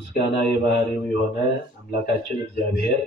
ምስጋና የባህሪው የሆነ አምላካችን እግዚአብሔር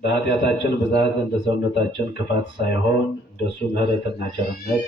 በኃጢአታችን ብዛት እንደ ሰውነታችን ክፋት ሳይሆን እንደሱ ምሕረትና ቸርነት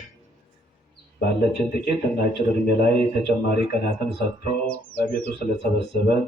ባለችን ጥቂት እና አጭር ዕድሜ ላይ ተጨማሪ ቀናትን ሰጥቶ በቤቱ ስለሰበሰበን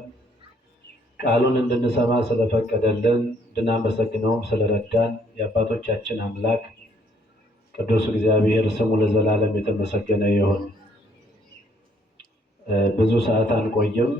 ቃሉን እንድንሰማ ስለፈቀደልን እንድናመሰግነውም ስለረዳን የአባቶቻችን አምላክ ቅዱስ እግዚአብሔር ስሙ ለዘላለም የተመሰገነ ይሁን። ብዙ ሰዓት አንቆይም።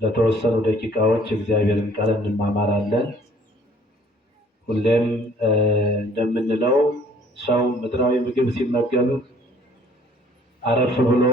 ለተወሰኑ ደቂቃዎች እግዚአብሔርን ቃል እንማማራለን። ሁሌም እንደምንለው ሰው ምድራዊ ምግብ ሲመገብ አረፍ ብሎ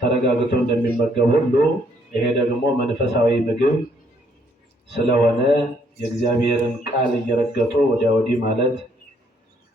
ተረጋግቶ እንደሚመገብ ሁሉ ይሄ ደግሞ መንፈሳዊ ምግብ ስለሆነ የእግዚአብሔርን ቃል እየረገጡ ወዲያ ወዲህ ማለት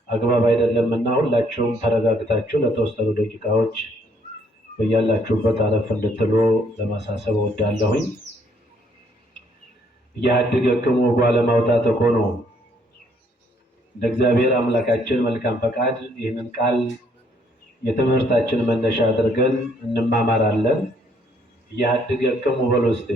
አግባብ አይደለምና ሁላችሁም ተረጋግታችሁ ለተወሰኑ ደቂቃዎች በያላችሁበት አረፍ እንድትሉ ለማሳሰብ እወዳለሁኝ። እያድገክሙ ጓለማውጣት ኮኖ እንደ እግዚአብሔር አምላካችን መልካም ፈቃድ ይህንን ቃል የትምህርታችን መነሻ አድርገን እንማማራለን። እያድገክሙ በሉ እስቲ፣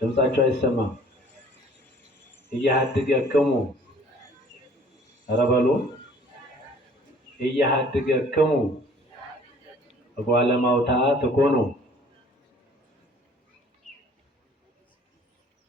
ድምጻችሁ አይሰማም። እያድገክሙ ኧረ በሉ እያድገክሙ ጓለማውጣት ኮኖ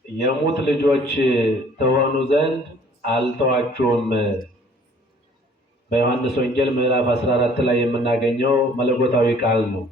የሙት ልጆች ተሆኑ ዘንድ አልተዋችሁም። በዮሐንስ ወንጌል ምዕራፍ 14 ላይ የምናገኘው መለኮታዊ ቃል ነው።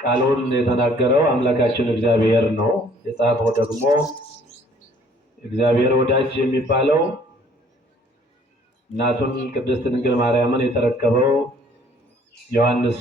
ቃሉን የተናገረው አምላካችን እግዚአብሔር ነው። የጻፈው ደግሞ እግዚአብሔር ወዳጅ የሚባለው እናቱን ቅድስት ድንግል ማርያምን የተረከበው ዮሐንስ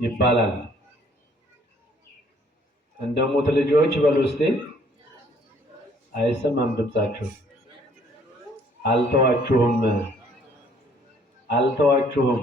ይባላል። እንደ ሙት ልጆች በሉ እስቲ፣ አይሰማም ድምጻችሁ። አልተዋችሁም።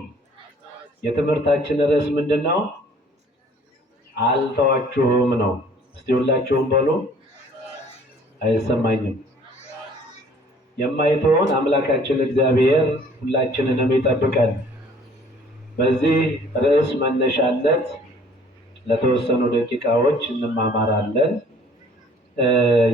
የትምህርታችን ርዕስ ምንድነው? አልተዋችሁም ነው። እስቲ ሁላችሁም በሉ። አይሰማኝም። የማይተወን አምላካችን እግዚአብሔር ሁላችንንም ይጠብቀን። በዚህ ርዕስ መነሻነት ለተወሰኑ ደቂቃዎች እንማማራለን።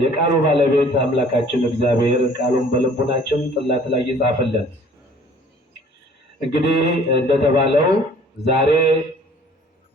የቃሉ ባለቤት አምላካችን እግዚአብሔር ቃሉን በልቡናችን ጽላት ላይ ይጻፍልን። እንግዲህ እንደተባለው ዛሬ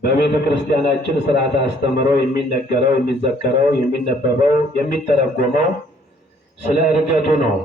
በቤተ ክርስቲያናችን ስርዓተ አስተምህሮ የሚነገረው፣ የሚዘከረው፣ የሚነበበው፣ የሚተረጎመው ስለ ዕርገቱ ነው።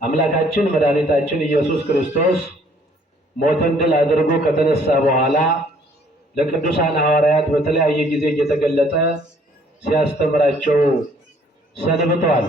አምላካችን መድኃኒታችን ኢየሱስ ክርስቶስ ሞትን ድል አድርጎ ከተነሳ በኋላ ለቅዱሳን ሐዋርያት በተለያየ ጊዜ እየተገለጠ ሲያስተምራቸው ሰንብተዋል።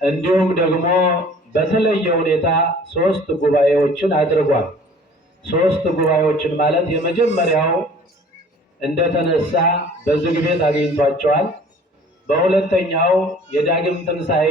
እንዲሁም ደግሞ በተለየ ሁኔታ 3 ጉባኤዎችን አድርጓል። 3 ጉባኤዎችን ማለት የመጀመሪያው እንደተነሳ በዝግ ቤት አግኝቷቸዋል። በሁለተኛው የዳግም ትንሣኤ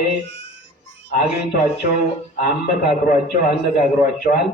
አግኝቷቸው አመካክሯቸው አነጋግሯቸዋል።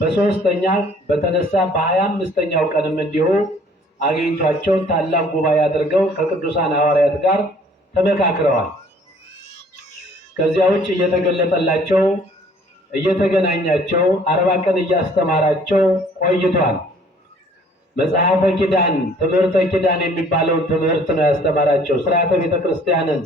በሶስተኛ በተነሳ በ25ኛው ቀንም እንዲሁ አግኝቷቸው ታላቅ ጉባኤ አድርገው ከቅዱሳን ሐዋርያት ጋር ተመካክረዋል። ከዚያ ውጭ እየተገለጠላቸው እየተገናኛቸው 40 ቀን እያስተማራቸው ቆይቷል። መጽሐፈ ኪዳን፣ ትምህርተ ኪዳን የሚባለውን ትምህርት ነው ያስተማራቸው። ሥርዓተ ቤተ ክርስቲያንን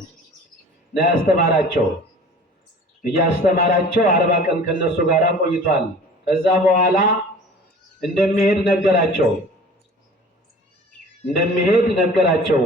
ነው ያስተማራቸው። እያስተማራቸው 40 ቀን ከነሱ ጋር ቆይቷል። ከዛ በኋላ እንደሚሄድ ነገራቸው።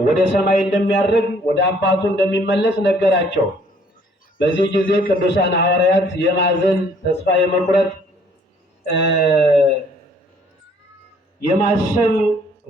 ወደ ሰማይ እንደሚያርግ ወደ አባቱ እንደሚመለስ ነገራቸው። በዚህ ጊዜ ቅዱሳን ሐዋርያት የማዘን ተስፋ የመቁረጥ የማሰብ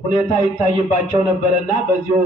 ሁኔታ ይታይባቸው ነበርና በዚሁ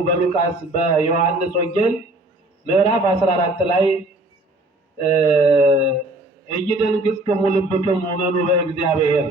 በዮሐንስ ወንጌል ምዕራፍ 14 ላይ እይደንግጽክሙ ልብክሙ እመኑ በእግዚአብሔር፣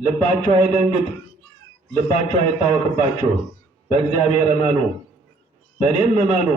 ልባችሁ አይደንግጥ፣ ልባችሁ አይታወክባችሁ፣ በእግዚአብሔር እመኑ፣ በእኔም እመኑ።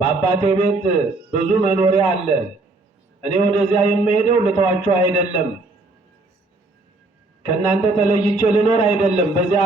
በአባቴ ቤት ብዙ መኖሪያ አለ። እኔ ወደዚያ የምሄደው ልተዋችሁ አይደለም፣ ከእናንተ ተለይቼ ልኖር አይደለም። በዚያ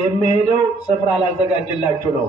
የምሄደው ስፍራ ላዘጋጅላችሁ ነው፣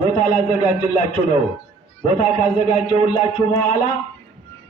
ቦታ ላዘጋጅላችሁ ነው። ቦታ ካዘጋጀሁላችሁ በኋላ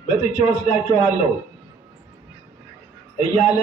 መጥቼ ወስዳችኋለሁ። እያለ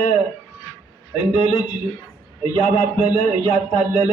እንደ ልጅ እያባበለ እያታለለ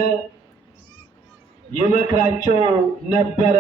ይመክራቸው ነበረ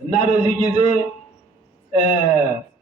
እና በዚህ ጊዜ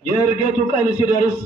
የእርገቱ ቀን ሲደርስ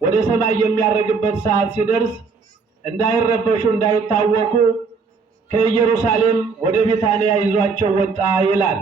ወደ ሰማይ የሚያርግበት ሰዓት ሲደርስ እንዳይረበሹ እንዳይታወቁ ከኢየሩሳሌም ወደ ቢታንያ ይዟቸው ወጣ ይላል።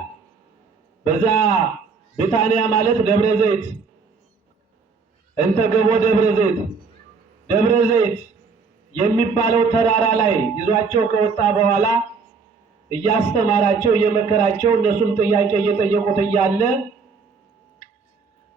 በዛ ቢታንያ ማለት ደብረ ዘይት እንተ ገቦ ደብረ ዘይት ደብረ ዘይት የሚባለው ተራራ ላይ ይዟቸው ከወጣ በኋላ እያስተማራቸው እየመከራቸው እነሱም ጥያቄ እየጠየቁት እያለ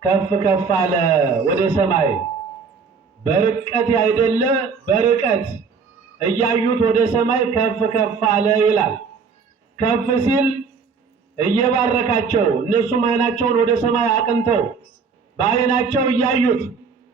ከፍ ከፍ አለ ወደ ሰማይ። በርቀት አይደለ በርቀት እያዩት ወደ ሰማይ ከፍ ከፍ አለ ይላል። ከፍ ሲል እየባረካቸው እነሱም ዓይናቸውን ወደ ሰማይ አቅንተው በዓይናቸው እያዩት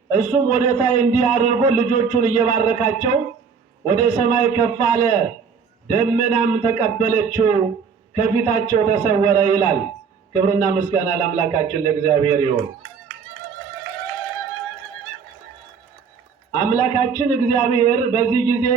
እሱም ወደ ታይ እንዲህ አድርጎ ልጆቹን እየባረካቸው ወደ ሰማይ ከፍ አለ። ደመናም ተቀበለችው ከፊታቸው ተሰወረ ይላል። ክብርና ምስጋና ለአምላካችን ለእግዚአብሔር ይሁን። አምላካችን እግዚአብሔር በዚህ ጊዜ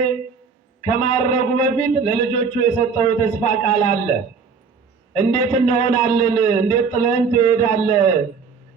ከማረጉ በፊት ለልጆቹ የሰጠው የተስፋ ቃል አለ። እንዴት እንሆናለን? እንዴት ጥለን ትሄዳለህ?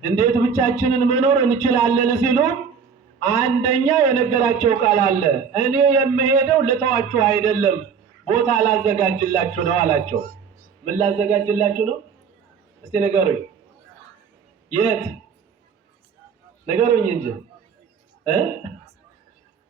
እንዴት ብቻችንን መኖር እንችላለን? ሲሉ አንደኛ የነገራቸው ቃል አለ። እኔ የምሄደው ልተዋችሁ አይደለም፣ ቦታ ላዘጋጅላችሁ ነው አላቸው። ምን ላዘጋጅላችሁ ነው? እስቲ ንገሩኝ። የት ንገሩኝ እንጂ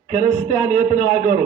ክርስቲያን የት ነው አገሩ?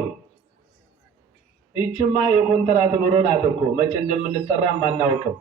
ይችማ የኮንትራት ኑሮ ናት እኮ መቼ እንደምንጠራም አናውቅም።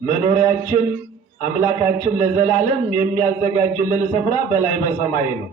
መኖሪያችን አምላካችን ለዘላለም የሚያዘጋጅልን ስፍራ በላይ በሰማይ ነው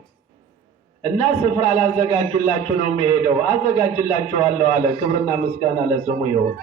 እና ስፍራ ላዘጋጅላችሁ ነው የሚሄደው። አዘጋጅላችኋለሁ አለ። ክብርና ምስጋና ለስሙ ይሁን።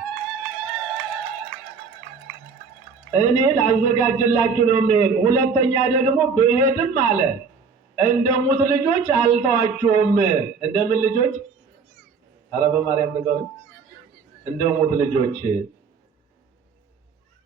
እኔ ላዘጋጅላችሁ ነው የሚሄድ። ሁለተኛ ደግሞ ብሄድም አለ እንደ ሙት ልጆች አልተዋችሁም። እንደምን ልጆች? ኧረ በማርያም ነገሩ እንደ ሙት ልጆች።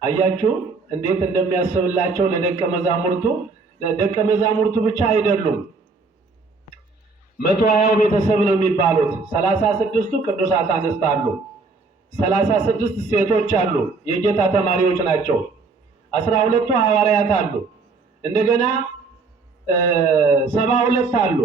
አያችሁ እንዴት እንደሚያስብላቸው ለደቀ መዛሙርቱ። ለደቀ መዛሙርቱ ብቻ አይደሉም፣ 120 ቤተሰብ ነው የሚባሉት። 36ቱ ቅዱሳት አንስት አሉ፣ 36 ሴቶች አሉ፣ የጌታ ተማሪዎች ናቸው። 12ቱ ሐዋርያት አሉ፣ እንደገና 72 አሉ፣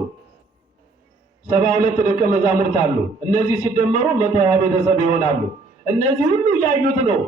72 ደቀ መዛሙርት አሉ። እነዚህ ሲደመሩ 120 ቤተሰብ ይሆናሉ። እነዚህ ሁሉ እያዩት ነው።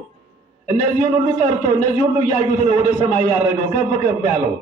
እነዚህን ሁሉ ጠርቶ እነዚህ ሁሉ እያዩት ነው ወደ ሰማይ ያረገው ከፍ ከፍ ያለው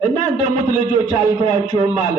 እና እንደ ሙት ልጆች አልተዋችሁም አለ።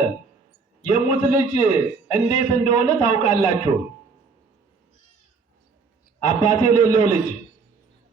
የሙት ልጅ እንዴት እንደሆነ ታውቃላችሁ። አባት የሌለው ልጅ፣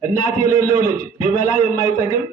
እናት የሌለው ልጅ፣ ቢበላ የማይጠግብ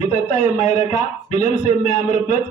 ቢጠጣ የማይረካ ቢለብስ የማያምርበት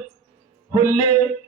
ሁሌ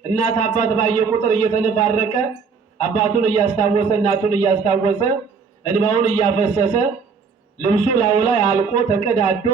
እናት አባት ባየ ቁጥር እየተነፋረቀ አባቱን እያስታወሰ እናቱን እያስታወሰ እንባውን እያፈሰሰ ልብሱ ላዩ ላይ አልቆ ተቀዳዶ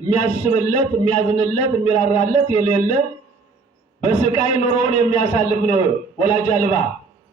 የሚያስብለት የሚያዝንለት የሚራራለት የሌለ በስቃይ ኑሮውን የሚያሳልፍ ነው ወላጅ አልባ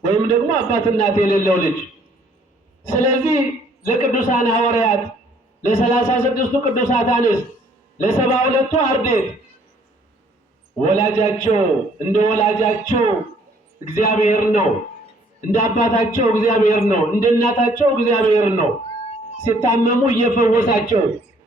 ወይም ደግሞ አባት እናት የሌለው ልጅ። ስለዚህ ለቅዱሳን ሐዋርያት ለ36ቱ ቅዱሳት አንስት ለ72ቱ አርድእት ወላጃቸው እንደ ወላጃቸው እግዚአብሔር ነው፣ እንደ አባታቸው እግዚአብሔር ነው፣ እንደ እናታቸው እግዚአብሔር ነው። ሲታመሙ እየፈወሳቸው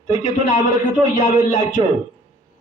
ጥቂቱን አበርክቶ እያበላቸው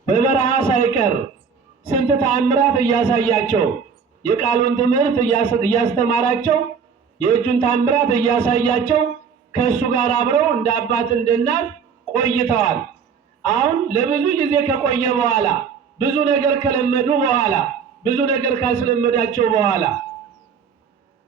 በበረሃ ሳይቀር ስንት ተአምራት እያሳያቸው የቃሉን ትምህርት እያስተማራቸው የእጁን ተአምራት እያሳያቸው ከእሱ ጋር አብረው እንደ አባት እንደ እናት ቆይተዋል። አሁን ለብዙ ጊዜ ከቆየ በኋላ ብዙ ነገር ከለመዱ በኋላ ብዙ ነገር ካስለመዳቸው በኋላ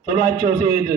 ጥሏቸው ሲሄድ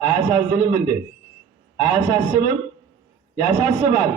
አያሳዝንም እንዴ? አያሳስብም? ያሳስባል።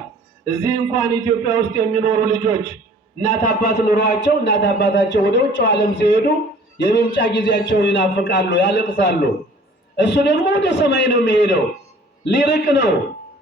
እዚህ እንኳን ኢትዮጵያ ውስጥ የሚኖሩ ልጆች እናት አባት ኑሯቸው እናት አባታቸው ወደ ውጭ ዓለም ሲሄዱ የመምጫ ጊዜያቸውን ይናፍቃሉ፣ ያለቅሳሉ። እሱ ደግሞ ወደ ሰማይ ነው የሚሄደው፣ ሊርቅ ነው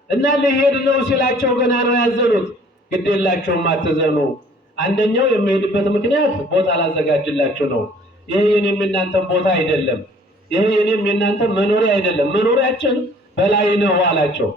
እና ሊሄድ ነው ሲላቸው ገና ነው ያዘኑት። ግድ የላቸውም፣ አትዘኑ። አንደኛው የሚሄድበት ምክንያት ቦታ ላዘጋጅላችሁ ነው። ይሄ የኔም የእናንተም ቦታ አይደለም። ይሄ የኔም የእናንተም መኖሪያ አይደለም። መኖሪያችን በላይ ነው አላቸው።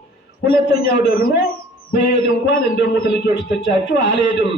ሁለተኛው ደግሞ ብሄድ እንኳን እንደ ሙት ልጆች ትቻችሁ አልሄድም።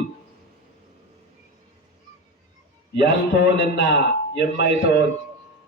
ያልተወንና የማይተወን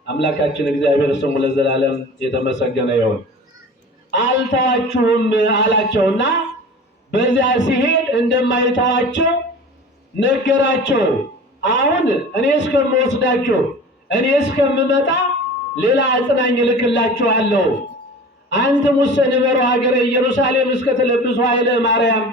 አምላካችን እግዚአብሔር ስሙ ለዘላለም የተመሰገነ ይሁን። አልተዋችሁም አላቸውና በዚያ ሲሄድ እንደማይተዋቸው ነገራቸው። አሁን እኔ እስከምወስዳችሁ እኔ እስከምመጣ ሌላ አጽናኝ እልክላችኋለሁ። አንትሙ ሰንበሩ ሀገረ ኢየሩሳሌም እስከ ትለብሱ ኃይለ ማርያም፣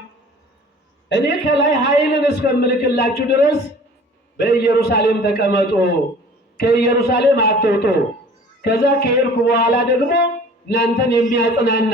እኔ ከላይ ኃይልን እስከምልክላችሁ ድረስ በኢየሩሳሌም ተቀመጡ፣ ከኢየሩሳሌም አትውጡ። ከዛ ከሄድኩ በኋላ ደግሞ እናንተን የሚያጽናና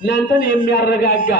እናንተን የሚያረጋጋ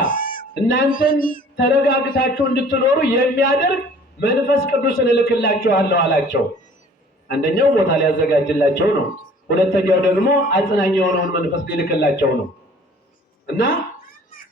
እናንተን ተረጋግታችሁ እንድትኖሩ የሚያደርግ መንፈስ ቅዱስን እልክላችኋለሁ አላቸው። አንደኛው ቦታ ሊያዘጋጅላቸው ነው። ሁለተኛው ደግሞ አጽናኝ የሆነውን መንፈስ ሊልክላቸው ነው። እና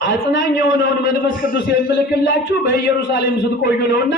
አጽናኝ የሆነውን መንፈስ ቅዱስ የምልክላችሁ በኢየሩሳሌም ስትቆዩ ነውና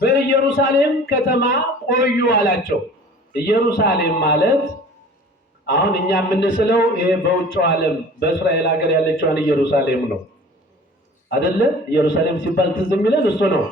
በኢየሩሳሌም ከተማ ቆዩ አላቸው። ኢየሩሳሌም ማለት አሁን እኛ የምንስለው ይሄ በውጭው ዓለም በእስራኤል ሀገር ያለችውን ኢየሩሳሌም ነው አይደለ? ኢየሩሳሌም ሲባል ትዝ የሚለን እሱ ነው።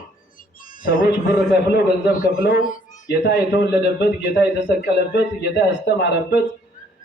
ሰዎች ብር ከፍለው ገንዘብ ከፍለው ጌታ የተወለደበት፣ ጌታ የተሰቀለበት፣ ጌታ ያስተማረበት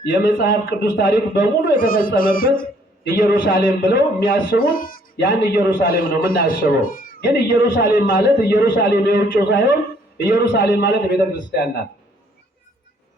የመጽሐፍ ቅዱስ ታሪክ በሙሉ የተፈጸመበት ኢየሩሳሌም ብለው የሚያስቡት ያን ኢየሩሳሌም ነው የምናስበው። ግን ኢየሩሳሌም ማለት ኢየሩሳሌም የውጭው ሳይሆን ኢየሩሳሌም ማለት ቤተ ክርስቲያን ናት።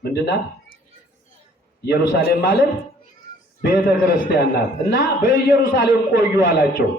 ምንድን ናት? ኢየሩሳሌም ማለት ቤተ ክርስቲያን ናት። እና በኢየሩሳሌም ቆዩ አላቸው።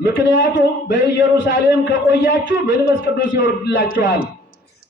ምክንያቱም በኢየሩሳሌም ከቆያችሁ መንፈስ ቅዱስ ይወርድላችኋል።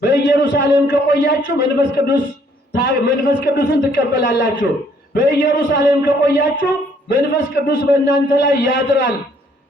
በኢየሩሳሌም ከቆያችሁ መንፈስ ቅዱስን ትቀበላላችሁ። በኢየሩሳሌም ከቆያችሁ መንፈስ ቅዱስ በእናንተ ላይ ያድራል።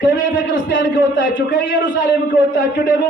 ከቤተ ክርስቲያን ከወጣችሁ ከኢየሩሳሌም ከወጣችሁ ደግሞ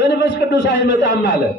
መንፈስ ቅዱስ አይመጣም ማለት።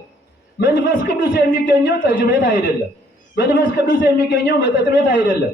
መንፈስ ቅዱስ የሚገኘው ጠጅ ቤት አይደለም። መንፈስ ቅዱስ የሚገኘው መጠጥ ቤት አይደለም።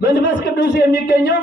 መንፈስ ቅዱስ የሚገኘው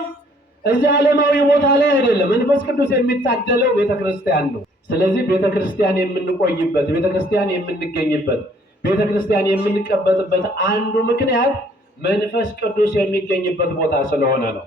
እዚህ ዓለማዊ ቦታ ላይ አይደለም። መንፈስ ቅዱስ የሚታደለው ቤተ ክርስቲያን ነው። ስለዚህ ቤተ ክርስቲያን የምንቆይበት፣ ቤተ ክርስቲያን የምንገኝበት፣ ቤተ ክርስቲያን የምንቀበጥበት አንዱ ምክንያት መንፈስ ቅዱስ የሚገኝበት ቦታ ስለሆነ ነው።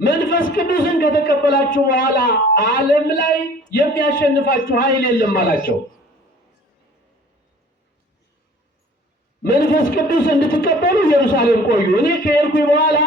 መንፈስ ቅዱስን ከተቀበላችሁ በኋላ ዓለም ላይ የሚያሸንፋችሁ ኃይል የለም አላቸው። መንፈስ ቅዱስ እንድትቀበሉ ኢየሩሳሌም ቆዩ። እኔ ከሄድኩኝ በኋላ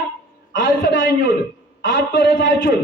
አጽናኙን፣ አበረታችሁን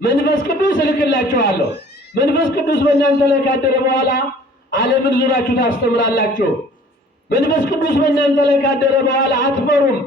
መንፈስ ቅዱስ እልክላችኋለሁ። መንፈስ ቅዱስ በእናንተ ላይ ካደረ በኋላ ዓለምን ዙራችሁ ታስተምራላችሁ። መንፈስ ቅዱስ በእናንተ ላይ ካደረ በኋላ አትፈሩም።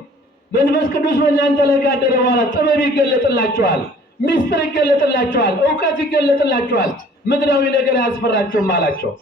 መንፈስ ቅዱስ በእናንተ ላይ ካደረ በኋላ ጥበብ ይገለጥላችኋል፣ ምስጢር ይገለጥላችኋል፣ እውቀት ይገለጥላችኋል፣ ምድራዊ ነገር አያስፈራችሁም አላቸው።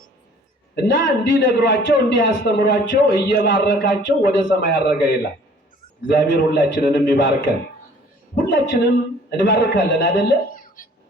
እና እንዲህ ነግሯቸው እንዲህ አስተምሯቸው እየባረካቸው ወደ ሰማይ አረገ ይላል። እግዚአብሔር ሁላችንንም ይባርከን። ሁላችንም እንባርካለን አይደለ?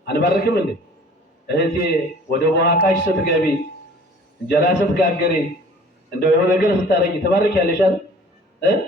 አንባርክም እንዴ? እህቴ ወደ በኋቃሽ ስትገቢ እንጀራ ስትጋገሪ እንደው የሆነ ነገር ስታረጊ ትባርኪያለሽ አይደል?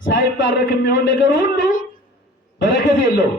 ሳይባረክ የሚሆን ነገር ሁሉ በረከት የለውም፣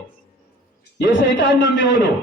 የሰይጣን ነው የሚሆነው።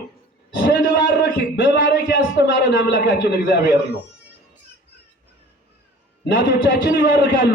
ስንባርክ በባረክ ያስተማረን አምላካችን እግዚአብሔር ነው። እናቶቻችን ይባርካሉ።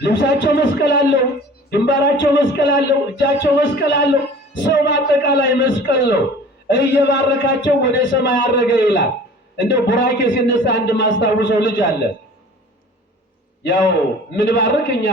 ልብሳቸው መስቀል አለው፣ ግንባራቸው መስቀል አለው፣ እጃቸው መስቀል አለው። ሰው በአጠቃላይ መስቀል ነው። እየባረካቸው ወደ ሰማይ አረገ ይላል። እንደው ቡራኬ ሲነሳ አንድ ማስታውሰው ልጅ አለ። ያው ምንባርክ እኛ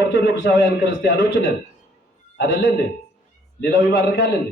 ኦርቶዶክሳውያን ክርስቲያኖች ነን አይደል እንዴ? ሌላው ይባርካል እንዴ?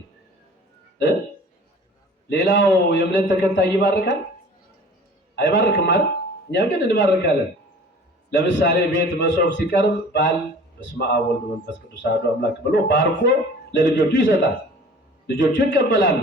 ሌላው የእምነት ተከታይ ይባርካል? አይባርክም አይደል? እኛ ግን እንባርካለን። ለምሳሌ ቤት መሶብ ሲቀርብ ባል በስመ አብ ወወልድ ወመንፈስ ቅዱስ አሐዱ አምላክ ብሎ ባርኮ ለልጆቹ ይሰጣል። ልጆቹ ይቀበላሉ።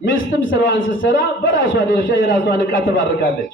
ሚስትም ስራዋን ስትሰራ በራሷ ድርሻ የራሷን ዕቃ ትባርካለች።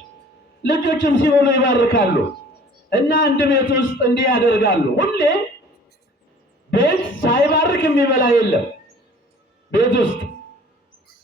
ልጆችም ሲሆኑ ይባርካሉ። እና አንድ ቤት ውስጥ እንዲህ ያደርጋሉ። ሁሌ ቤት ሳይባርክ የሚበላ የለም። ቤት ውስጥ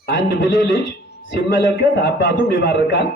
አንድ ብልህ ልጅ ሲመለከት አባቱም ይባርካል፣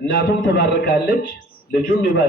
እናቱም ትባርካለች፣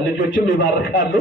ልጆችም ይባርካሉ።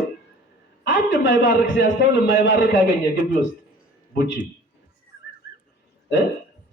አንድ የማይባርክ ሲያስተውል የማይባርክ አገኘ። ግቢ ውስጥ ቡቺ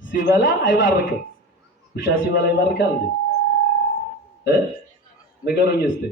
ሲበላ አይባርክም። ውሻ ሲበላ ይባርካል እንዴ? ንገሩኝ እስቲ።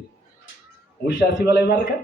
ውሻ ሲበላ ይባርካል?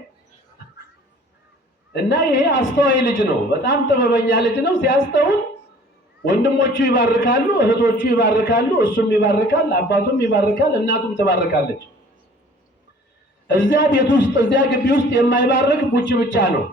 እና ይሄ አስተዋይ ልጅ ነው፣ በጣም ጥበበኛ ልጅ ነው። ሲያስተውል ወንድሞቹ ይባርካሉ፣ እህቶቹ ይባርካሉ፣ እሱም ይባርካል፣ አባቱም ይባርካል፣ እናቱም ትባርካለች። እዚያ ቤት ውስጥ እዚያ ግቢ ውስጥ የማይባርክ ቡቺ ብቻ ነው።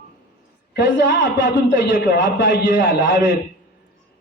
ከዛ አባቱን ጠየቀው። አባዬ አለ። አቤት።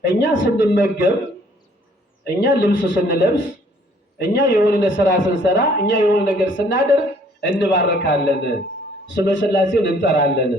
እኛ ስንመገብ፣ እኛ ልብስ ስንለብስ፣ እኛ የሆነ ስራ ስንሰራ፣ እኛ የሆነ ነገር ስናደርግ እንባርካለን፣ ስመ ሥላሴን እንጠራለን፣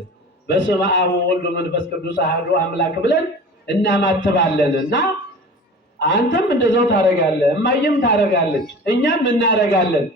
በስመ አብ ወወልድ ወመንፈስ ቅዱስ አሐዱ አምላክ ብለን እናማትባለን። እና አንተም እንደዛው ታረጋለህ፣ እማየም ታረጋለች፣ እኛም እናረጋለን።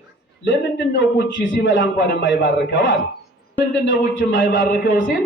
ለምንድን ነው ቡቺ ሲበላ እንኳን የማይባርከው አለ። ምንድን ነው ቡቺ የማይባርከው ሲል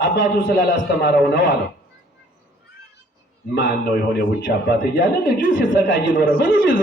አባቱ ስላላስተማረው ነው አለው። ማን ነው የሆነ የቡቺ አባት እያለ ልጁ ሲሰቃይ ኖረ ብዙ ጊዜ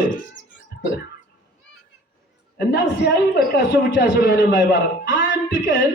እና ሲያይ በቃ እሱ ብቻ ስለሆነ የማይባርክ። አንድ ቀን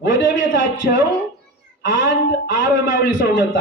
ወደ ቤታቸው አንድ አረማዊ ሰው መጣ።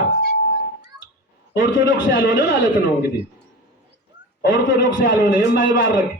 ኦርቶዶክስ ያልሆነ ማለት ነው እንግዲህ ኦርቶዶክስ ያልሆነ የማይባርክ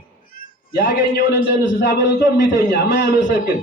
ያገኘውን እንደ እንስሳ በልቶ የሚተኛ የማያመሰግን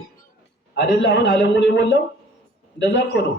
አይደል? አሁን ዓለሙን የሞላው እንደዛ እኮ ነው።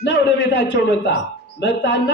እና ወደ ቤታቸው መጣና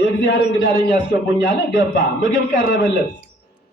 የእግዚአብሔር እንግዳ ነኝ አስገቡኝ አለ። ገባ። ምግብ ቀረበለት።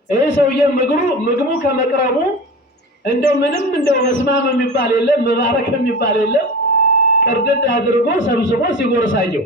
ይሄ ሰውዬ ምግቡ ከመቅረቡ እንደው ምንም እንደው መስማም የሚባል የለም፣ መባረክ የሚባል የለም። ቅርድድ አድርጎ ሰብስቦ ሲጎርሳየው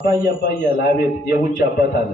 አባዬ አለ። አቤት። የቡቺ አባት አለ።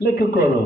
ልክ እኮ ነው።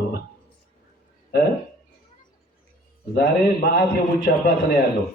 ዛሬ መዓት የቡቺ አባት ነው ያለው።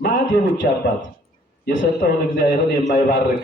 መዓት የቡቺ አባት የሰጠውን እግዚአብሔርን የማይባርክ።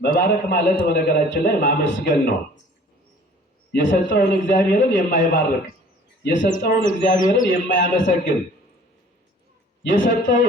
መባረክ ማለት በነገራችን ላይ ማመስገን ነው። የሰጠውን እግዚአብሔርን የማይባርክ፣ የሰጠውን እግዚአብሔርን የማያመሰግን፣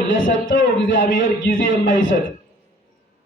ለሰጠው እግዚአብሔር ጊዜ የማይሰጥ፣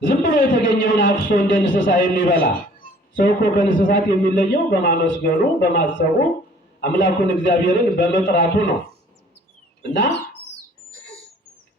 ዝም ብሎ የተገኘውን አፍሶ እንደ እንስሳ የሚበላ ሰው እኮ ከእንስሳት የሚለየው በማመስገኑ፣ በማሰቡ፣ አምላኩን እግዚአብሔርን በመጥራቱ ነው። እና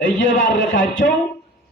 እየባረካቸው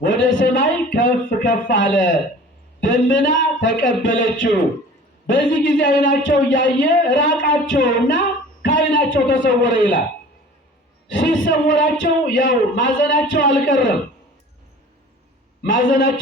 ወደ ሰማይ ከፍ ከፍ አለ፣ ደመና ተቀበለችው። በዚህ ጊዜ ዓይናቸው እያየ ራቃቸውና ከዓይናቸው ተሰወረ ይላል። ሲሰወራቸው ያው ማዘናቸው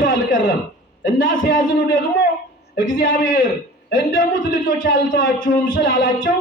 አልቀረም እና ሲያዝኑ ደግሞ እግዚአብሔር እንደ ሙት ልጆች አልተዋችሁም ስላላቸው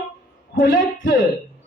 ሁለት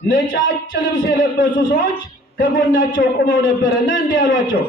ነጫጭ ልብስ የለበሱ ሰዎች ከጎናቸው ቆመው ነበርና እንዲህ አሏቸው፣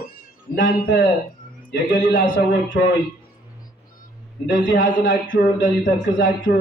እናንተ የገሊላ ሰዎች ሆይ እንደዚህ አዝናችሁ እንደዚህ ተክዛችሁ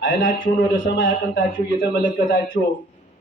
ዓይናችሁን ወደ ሰማይ አቅንታችሁ እየተመለከታችሁ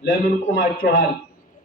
ለምን ቆማችኋል?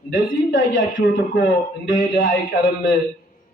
እንደዚህ እንዳያችሁት እኮ እንደሄደ አይቀርም፣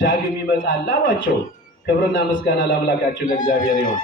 ዳግም ይመጣል አሏቸው። ክብርና ምስጋና ለአምላካችን ለእግዚአብሔር ይሁን።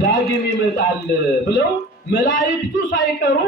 ዳግም ይመጣል ብለው መላእክቱ ሳይቀሩ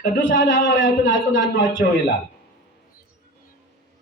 ቅዱሳን ሐዋርያትን አጽናኗቸው ይላል።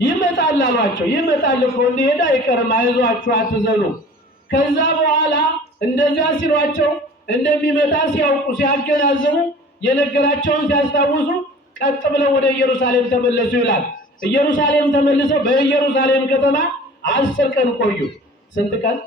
ይመጣል አሏቸው። ይመጣል እኮ እንደሄደ አይቀርም፣ አይዟችሁ አትዘኑ። ከዛ በኋላ እንደዚያ ሲሏቸው እንደሚመጣ ሲያውቁ ሲያገናዝቡ የነገራቸውን ሲያስታውሱ ቀጥ ብለው ወደ ኢየሩሳሌም ተመለሱ ይላል። ኢየሩሳሌም ተመልሰው በኢየሩሳሌም ከተማ 10 ቀን ቆዩ። ስንት ቀን?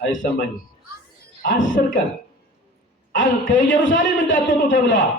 አይሰማኝም። 10 ቀን ከኢየሩሳሌም እንዳትወጡ ተብለዋል።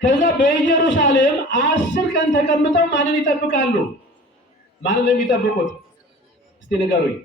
ከዛ በኢየሩሳሌም 10 ቀን ተቀምጠው ማንን ይጠብቃሉ? ማንን ነው የሚጠብቁት? እስቲ ንገሩኝ።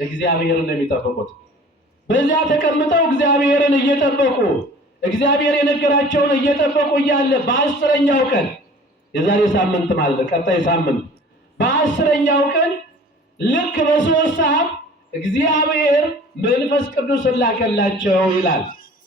እግዚአብሔርን ነው የሚጠብቁት። በዚያ ተቀምጠው እግዚአብሔርን እየጠበቁ እግዚአብሔር የነገራቸውን እየጠበቁ እያለ በ10ኛው ቀን የዛሬ ሳምንት ማለት ቀጣይ ሳምንት በ10ኛው ቀን ልክ በ3 ሰዓት እግዚአብሔር መንፈስ ቅዱስ ላከላቸው ይላል።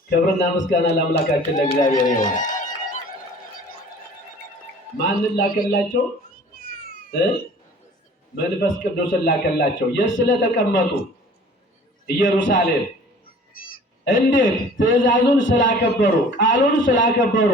ክብርና ምስጋና ለአምላካችን ለእግዚአብሔር ይሁን። ማንን ላከላቸው? መንፈስ ቅዱስ ላከላቸው። ስለተቀመጡ ኢየሩሳሌም እንዴት? ትእዛዙን ስላከበሩ፣ ቃሉን ስላከበሩ፣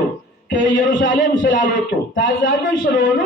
ከኢየሩሳሌም ስላልወጡ፣ ታዛዦች ስለሆኑ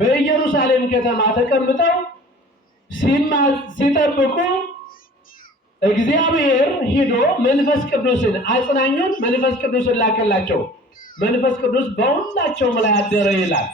በኢየሩሳሌም ከተማ ተቀምጠው ሲጠብቁ እግዚአብሔር ሂዶ መንፈስ ቅዱስን አጽናኙን መንፈስ ቅዱስን ላከላቸው። መንፈስ ቅዱስ በሁላቸውም ላይ አደረ ይላል።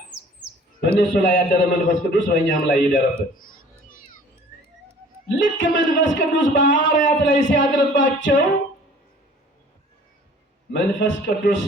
በእነሱ ላይ ያደረ መንፈስ ቅዱስ በእኛም ላይ ይደረብን። ልክ መንፈስ ቅዱስ በሐዋርያት ላይ ሲያድርባቸው መንፈስ ቅዱስ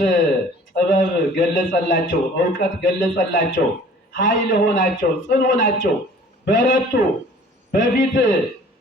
ጥበብ ገለጸላቸው፣ ዕውቀት ገለጸላቸው። ኃይል ሆናቸው፣ ጽን ሆናቸው፣ በረቱ። በፊት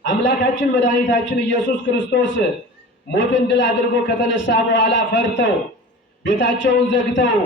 አምላካችን መድኃኒታችን ኢየሱስ ክርስቶስ ሞትን ድል አድርጎ ከተነሳ በኋላ ፈርተው ቤታቸውን ዘግተው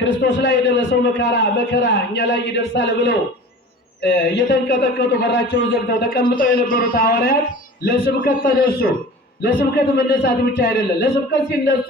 ክርስቶስ ላይ የደረሰው መከራ እኛ ላይ ይደርሳል ብለው እየተንቀጠቀጡ በራቸውን ዘግተው ተቀምጠው የነበሩት ሐዋርያት ለስብከት ተነሱ። ለስብከት መነሳት ብቻ አይደለም፣ ለስብከት ሲነሱ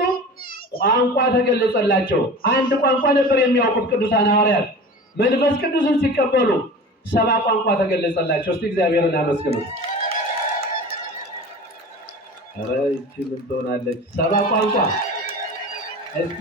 ቋንቋ ተገለጸላቸው። አንድ ቋንቋ ነበር የሚያውቁት ቅዱሳን ሐዋርያት። መንፈስ ቅዱስን ሲቀበሉ 7 ቋንቋ ተገለጸላቸው። እስቲ እግዚአብሔርን አመስግኑ። ኧረ ይቺ ምን ትሆናለች? 7 ቋንቋ። እስኪ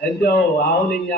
እንደው አሁን እኛ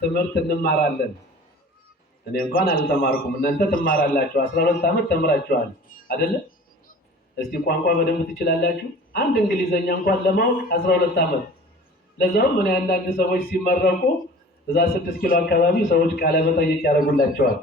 ትምህርት እንማራለን። እኔ እንኳን አልተማርኩም፣ እናንተ ትማራላችሁ። 12 ዓመት ተምራችኋል አይደለ? እስቲ ቋንቋ በደንብ ትችላላችሁ? አንድ እንግሊዘኛ እንኳን ለማወቅ 12 ዓመት። ለዛውም ምን አንዳንድ ሰዎች ሲመረቁ እዛ 6 ኪሎ አካባቢ ሰዎች ቃለ መጠይቅ ያደርጉላቸዋል።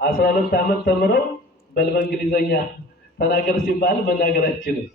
12 ዓመት ተምረው በእንግሊዘኛ ተናገር ሲባል መናገር አይችልም።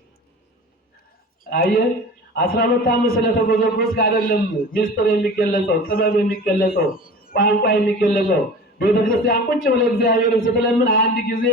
አየህ፣ 12 ዓመት ስለተጎዘጎዝክ አይደለም ሚስጥር የሚገለጸው፣ ጥበብ የሚገለጸው፣ ቋንቋ የሚገለጸው። ቤተክርስቲያን ቁጭ ብለህ እግዚአብሔርን ስትለምን አንድ ጊዜ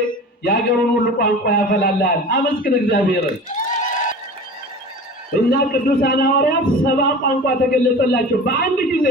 የሀገሩን ሁሉ ቋንቋ ያፈላልሃል። አመስግን እግዚአብሔርን። እና ቅዱሳን ሐዋርያት 7 ቋንቋ ተገለጸላቸው በአንድ ጊዜ።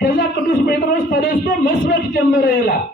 ከዛ ቅዱስ ጴጥሮስ ተነስቶ መስበክ ጀመረ ይላል።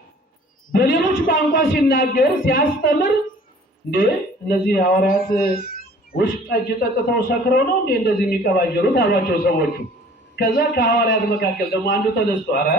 በሌሎች ቋንቋ ሲናገር ሲያስተምር፣ እንዴ እነዚህ ሐዋርያት ውስጥ ጠጅ ጠጥተው ሰክረው ነው እንዴ እንደዚህ የሚቀባጀሩት አሏቸው ሰዎቹ። ከዛ ከሐዋርያት መካከል ደግሞ አንዱ ተነስቶ ኧረ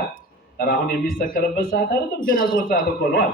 አሁን የሚሰከርበት ሰዓት አይደለም፣ ገና 3 ሰዓት እኮ ነው አለ።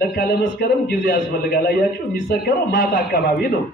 ለካ ለመስከረም ጊዜ ያስፈልጋል። አያችሁ፣ የሚሰከረው ማታ አካባቢ ነው።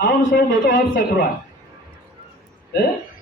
አሁን ሰው በጠዋት ሰክሯል።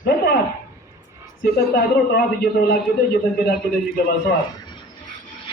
በጠዋት ሲጠጣ አድሮ ጠዋት እየተወላገደ እየተንገዳገደ የሚገባ ሰው አለ።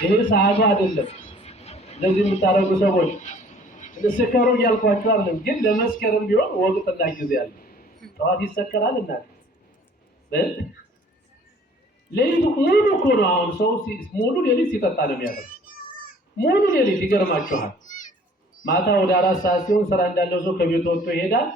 ይሄ ሰዓቱ አይደለም። ለዚህ የምታረጉ ሰዎች ስከሩ እያልኳችሁ አይደለም፣ ግን ለመስከረም ቢሆን ወቅትና ጊዜ አለ። ጠዋት ይሰከራል እና ሌሊቱ ሙሉ እኮ ነው። አሁን ሰው ሙሉ ሌሊት ሲጠጣ ነው የሚያደርገው። ሙሉ ሌሊት ይገርማችኋል። ማታ ወደ 4 ሰዓት ሲሆን ስራ እንዳለው ሰው ከቤት ወጥቶ ይሄዳል።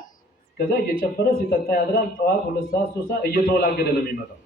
ከዛ እየጨፈረ ሲጠጣ ያድራል። ጠዋት 2 ሰዓት 3 ሰዓት እየተወላገደ ነው የሚመጣው።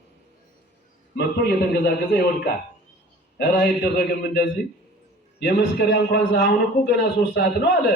መጥቶ እየተንገዛገዘ ይወድቃል። ኧረ አይደረግም እንደዚህ። የመስከሪያ እንኳን አሁን እኮ ገና 3 ሰዓት ነው አለ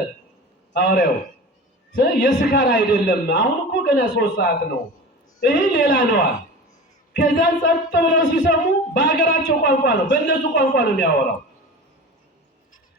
ሐዋርያው። የስካር አይደለም፣ አሁን እኮ ገና 3 ሰዓት ነው። ይሄ ሌላ ነው አለ። ከዛ ጸጥ ብለው ሲሰሙ በሀገራቸው ቋንቋ ነው፣ በእነሱ ቋንቋ ነው የሚያወራው።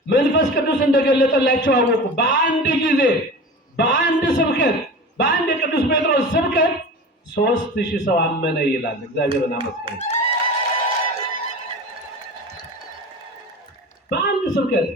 መንፈስ ቅዱስ እንደገለጠላቸው አወቁ። በአንድ ጊዜ በአንድ ስብከት፣ በአንድ ቅዱስ ጴጥሮስ ስብከት 3000 ሰው አመነ ይላል። እግዚአብሔርን አመስግኑ። በአንድ ስብከት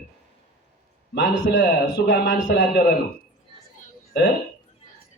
ማን ስለ እሱ ጋር ማን ስላደረ ነው?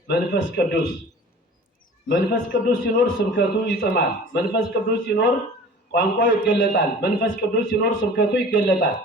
መንፈስ ቅዱስ። መንፈስ ቅዱስ ሲኖር ስብከቱ ይጥማል። መንፈስ ቅዱስ ሲኖር ቋንቋው ይገለጣል። መንፈስ ቅዱስ ሲኖር ስብከቱ ይገለጣል።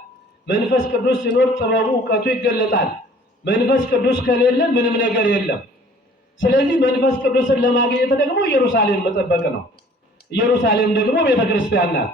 መንፈስ ቅዱስ ሲኖር ጥበቡ እውቀቱ ይገለጣል። መንፈስ ቅዱስ ከሌለ ምንም ነገር የለም። ስለዚህ መንፈስ ቅዱስን ለማግኘት ደግሞ ኢየሩሳሌም መጠበቅ ነው። ኢየሩሳሌም ደግሞ ቤተክርስቲያን ናት።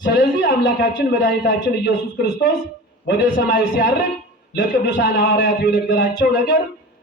ስለዚህ አምላካችን መድኃኒታችን ኢየሱስ ክርስቶስ ወደ ሰማይ ሲያርግ ለቅዱሳን ሐዋርያት የነገራቸው ነገር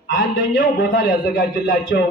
አንደኛው ቦታ ሊያዘጋጅላቸው፣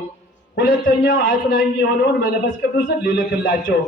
ሁለተኛው አጽናኝ የሆነውን መንፈስ ቅዱስን ሊልክላቸው፣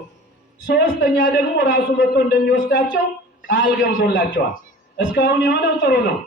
ሶስተኛ ደግሞ ራሱ መጥቶ እንደሚወስዳቸው ቃል ገብቶላቸዋል። እስካሁን የሆነው ጥሩ ነው።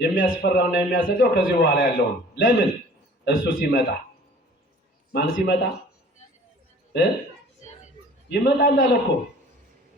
የሚያስፈራውና የሚያሰጋው ከዚህ በኋላ ያለው ነው። ለምን? እሱ ሲመጣ። ማን ሲመጣ? ይመጣል አለ እኮ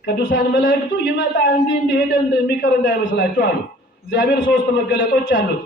ቅዱሳን መላእክቱ። ይመጣ እንዲህ ሄደ የሚቀር እንዳይመስላችሁ አሉ። እግዚአብሔር 3 መገለጦች አሉት።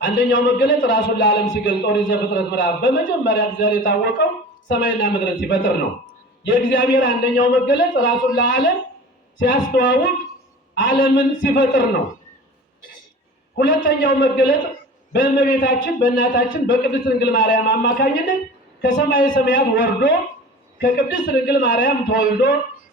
አንደኛው መገለጥ ራሱን ለዓለም ሲገልጥ ኦሪት ዘፍጥረት ምዕራፍ በመጀመሪያ እግዚአብሔር የታወቀው ሰማይና ምድርን ሲፈጥር ነው። የእግዚአብሔር አንደኛው መገለጥ ራሱን ለዓለም ሲያስተዋውቅ ዓለምን ሲፈጥር ነው። ሁለተኛው መገለጥ በእመቤታችን በእናታችን በቅድስት ድንግል ማርያም አማካኝነት ከሰማየ ሰማያት ወርዶ ከቅድስት ድንግል ማርያም ተወልዶ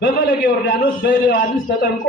በፈለገ ዮርዳኖስ በእደ ዮሐንስ ተጠምቆ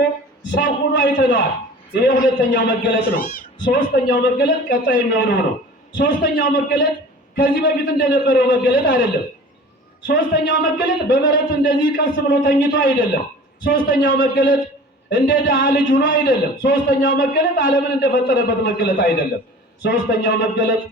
ሰው ሆኖ አይተነዋል። ይሄ ሁለተኛው መገለጥ ነው። ሶስተኛው መገለጥ ቀጣይ የሚሆነው ነው። ሶስተኛው መገለጥ ከዚህ በፊት እንደነበረው መገለጥ አይደለም። ሶስተኛው መገለጥ በበረት እንደዚህ ቀስ ብሎ ተኝቶ አይደለም። ሶስተኛው መገለጥ እንደ ድሃ ልጅ ሆኖ አይደለም። ሶስተኛው መገለጥ ዓለምን እንደፈጠረበት መገለጥ አይደለም። ሶስተኛው መገለጥ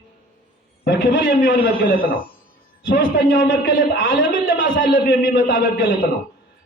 በክብር የሚሆን መገለጥ ነው። ሶስተኛው መገለጥ ዓለምን ለማሳለፍ የሚመጣ መገለጥ ነው።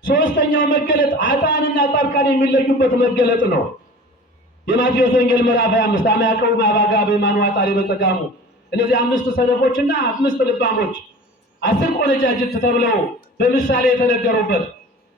ሶስተኛው መገለጥ ኃጥአንና ጻድቃን የሚለዩበት መገለጥ ነው። የማቴዎስ ወንጌል ምዕራፍ 25 አመ ያዕቆብ አባጋ በማኑ አጣሪ በጸጋሙ እነዚህ 5 ሰነፎችና 5 ልባሞች 10 ቆነጃጅት ተብለው በምሳሌ የተነገሩበት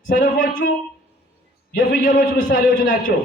ሰነፎቹ የፍየሎች ምሳሌዎች ናቸው።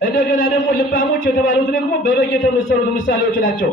እንደገና ደግሞ ልባሞች የተባሉት ደግሞ በበግ የተመሰሉት ምሳሌዎች ናቸው።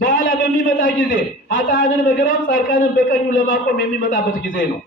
በኋላ በሚመጣ ጊዜ ኃጥአንን በግራው ጻድቃንን በቀኙ ለማቆም የሚመጣበት ጊዜ ነው።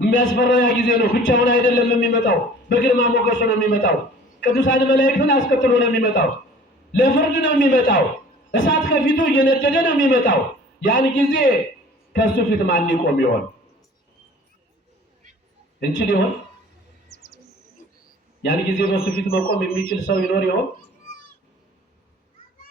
የሚያስፈራ ጊዜ ነው። ብቻውን አይደለም የሚመጣው፣ በግርማ ሞገሱ ነው የሚመጣው። ቅዱሳን መላእክትን አስከትሎ ነው የሚመጣው። ለፍርድ ነው የሚመጣው። እሳት ከፊቱ እየነደደ ነው የሚመጣው። ያን ጊዜ ከሱ ፊት ማን ይቆም ይሆን? እንችል ይሆን? ያን ጊዜ በሱ ፊት መቆም የሚችል ሰው ይኖር ይሆን?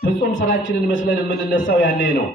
ፍጹም ስራችንን መስለን የምንነሳው ያኔ ነው።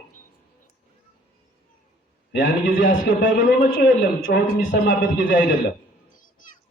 ያን ጊዜ አስገባይ ብሎ መጮህ የለም። ጮት የሚሰማበት ጊዜ አይደለም።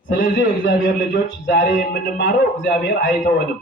ስለዚህ እግዚአብሔር ልጆች ዛሬ የምንማረው እግዚአብሔር አይተወንም።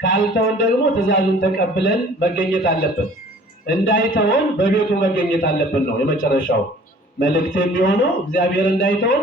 ካልተወን ደግሞ ትእዛዙን ተቀብለን መገኘት አለብን። እንዳይተወን በቤቱ መገኘት አለብን ነው የመጨረሻው መልእክት የሚሆነው። እግዚአብሔር እንዳይተወን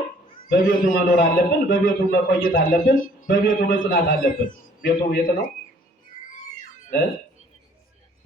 በቤቱ መኖር አለብን። በቤቱ መቆየት አለብን። በቤቱ መጽናት አለብን። ቤቱ የት ነው?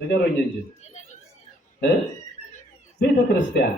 ንገሩኝ እንጂ ቤተ ክርስቲያን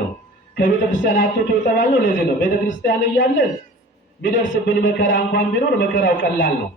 ነው። ከቤተ ክርስቲያን አትውጡ የተባልነው ለዚህ ነው። ቤተ ክርስቲያን እያለን የሚደርስብን መከራ እንኳን ቢኖር መከራው ቀላል ነው።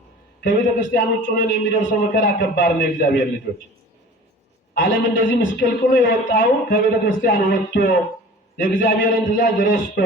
ከቤተ ክርስቲያን ውጭ ሆነን የሚደርሰው መከራ ከባድ ነው። የእግዚአብሔር ልጆች ዓለም እንደዚህ ምስቅልቅሉ የወጣው ከቤተ ክርስቲያን ወጥቶ የእግዚአብሔርን ትእዛዝ ረስቶ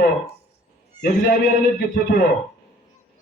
የእግዚአብሔርን ሕግ ትቶ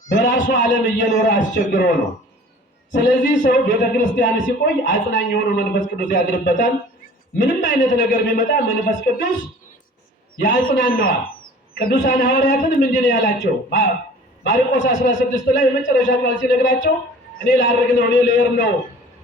በራሱ ዓለም እየኖረ አስቸግሮ ነው። ስለዚህ ሰው ቤተ ክርስቲያን ሲቆይ አጽናኝ የሆነው መንፈስ ቅዱስ ያድርበታል። ምንም አይነት ነገር ቢመጣ መንፈስ ቅዱስ ያጽናናዋል። ቅዱሳን ሐዋርያትን ምንድን ነው ያላቸው? ማርቆስ 16 ላይ የመጨረሻ ቃል ሲነግራቸው እኔ ላድርግ ነው፣ እኔ ልሄድ ነው፣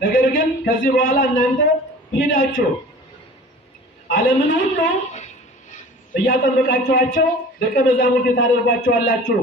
ነገር ግን ከዚህ በኋላ እናንተ ሂዳችሁ ዓለምን ሁሉ እያጠመቃችኋቸው ደቀ መዛሙርት ታደርጓቸዋላችሁ።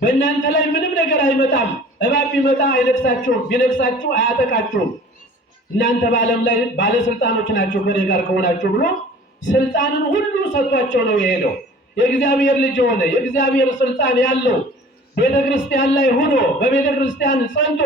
በእናንተ ላይ ምንም ነገር አይመጣም። እባብ ቢመጣ አይነክሳችሁም፣ ቢነክሳችሁ አያጠቃችሁም። እናንተ በዓለም ላይ ባለስልጣኖች ናችሁ ከኔ ጋር ከሆናችሁ ብሎ ስልጣንን ሁሉ ሰጥቷቸው ነው የሄደው። የእግዚአብሔር ልጅ የሆነ የእግዚአብሔር ስልጣን ያለው ቤተ ክርስቲያን ላይ ሆኖ በቤተ ክርስቲያን ጸንቶ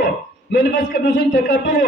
መንፈስ ቅዱስን ተቀብሎ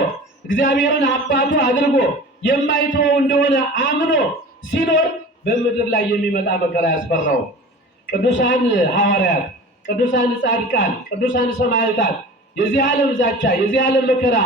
እግዚአብሔርን አባቱ አድርጎ የማይተወው እንደሆነ አምኖ ሲኖር በምድር ላይ የሚመጣ መከራ ያስፈራው። ቅዱሳን ሐዋርያት፣ ቅዱሳን ጻድቃን፣ ቅዱሳን ሰማዕታት የዚህ ዓለም ዛቻ የዚህ ዓለም መከራ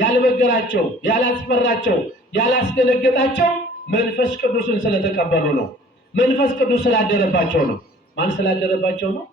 ያልበገራቸው፣ ያላስፈራቸው፣ ያላስደነገጣቸው መንፈስ ቅዱስን ስለተቀበሉ ነው። መንፈስ ቅዱስ ስላደረባቸው ነው። ማን ስላደረባቸው ነው?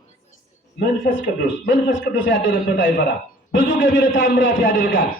መንፈስ ቅዱስ። መንፈስ ቅዱስ ያደረበት አይፈራ። ብዙ ገቢረ ተአምራት ያደርጋል።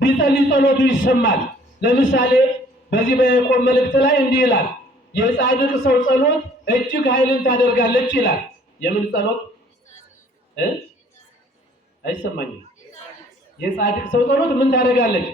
ቢጸልይ ጸሎቱ ይሰማል። ለምሳሌ በዚህ በያዕቆብ መልእክት ላይ እንዲህ ይላል፣ የጻድቅ ሰው ጸሎት እጅግ ኃይልን ታደርጋለች ይላል። የምን ጸሎት? አይሰማኝም። የጻድቅ ሰው ጸሎት ምን ታደርጋለች?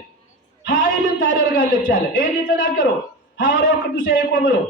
ኃይልን ታደርጋለች አለ። ይህን የተናገረው ሐዋርያው ቅዱስ ያዕቆብ ነው።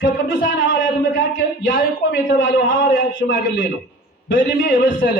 ከቅዱሳን ሐዋርያት መካከል ያዕቆብ የተባለው ሐዋርያ ሽማግሌ ነው። በእድሜ የበሰለ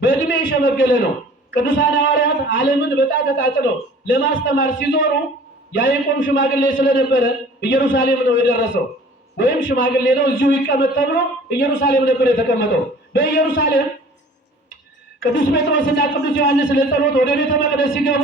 በእድሜ የሸመገለ ነው። ቅዱሳን ሐዋርያት ዓለምን በጣም ተጣጥለው ለማስተማር ሲዞሩ ያዕቆብ ሽማግሌ ስለነበረ ኢየሩሳሌም ነው የደረሰው። ወይም ሽማግሌ ነው እዚሁ ይቀመጥ ተብሎ ኢየሩሳሌም ነበር የተቀመጠው። በኢየሩሳሌም ቅዱስ ጴጥሮስና ቅዱስ ዮሐንስ ለጸሎት ወደ ቤተ መቅደስ ሲገቡ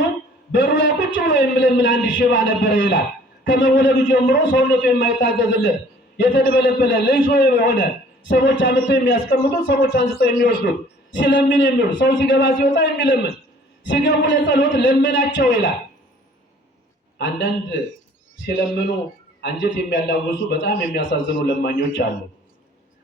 በሩ ላይ ቁጭ ብሎ የሚለምን አንድ ሽባ ነበረ ይላል። ከመወለዱ ጀምሮ ሰውነቱ የማይታዘዝለት የተደበለበለ ልጅ የሆነ ሰዎች አምጥተው የሚያስቀምጡት፣ ሰዎች አንስተው የሚወስዱት፣ ሲለምን የሚውል ሰው ሲገባ ሲወጣ የሚለምን ሲገቡ ለጸሎት ለመናቸው ይላል። አንዳንድ ሲለምኑ አንጀት የሚያላውሱ በጣም የሚያሳዝኑ ለማኞች አሉ።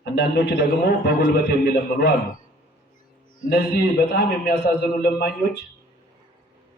አንዳንዶች ደግሞ በጉልበት የሚለምኑ አሉ። እነዚህ በጣም የሚያሳዝኑ ለማኞች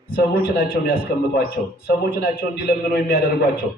ሰዎች ናቸው የሚያስቀምጧቸው፣ ሰዎች ናቸው እንዲለምኑ የሚያደርጓቸው።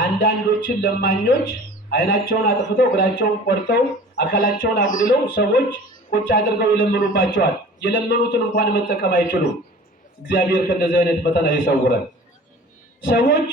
አንዳንዶችን ለማኞች ዓይናቸውን አጥፍተው እግራቸውን ቆርጠው አካላቸውን አጉድለው ሰዎች ቁጭ አድርገው ይለምኑባቸዋል። የለመኑትን እንኳን መጠቀም አይችሉም። እግዚአብሔር ከእንደዚህ አይነት ፈተና ይሰውረን። ሰዎች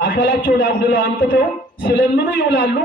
አካላቸውን አጉድለው አምጥተው ሲለምኑ ይውላሉ።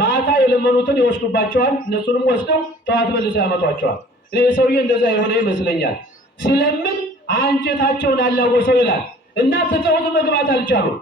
ማታ የለመኑትን ይወስዱባቸዋል። እነሱንም ወስደው ጠዋት መልሰው ያመጧቸዋል። እኔ ሰውዬ እንደዛ የሆነ ይመስለኛል። ሲለምን አንጀታቸውን አላወሰው ይላል እና ትተውት መግባት አልቻሉም።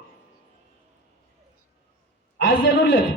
አዘኑለት።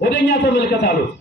ወደኛ ተመልከት አሉት።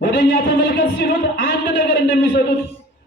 ወደኛ ተመልከት ሲሉት አንድ ነገር እንደሚሰጡት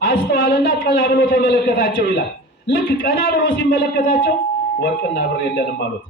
አስተዋለና ቀና ብሎ ተመለከታቸው ይላል። ልክ ቀና ብሎ ሲመለከታቸው ወርቅና ብር የለንም አሉት።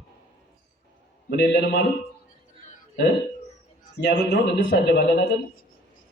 ምን የለንም አሉት? እኛ ብንሆን እንሳደባለን አይደል?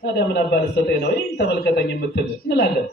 ታዲያ ምን አባል ሰጠኝ ነው ይሄ ተመልከተኝ የምትል እንላለን።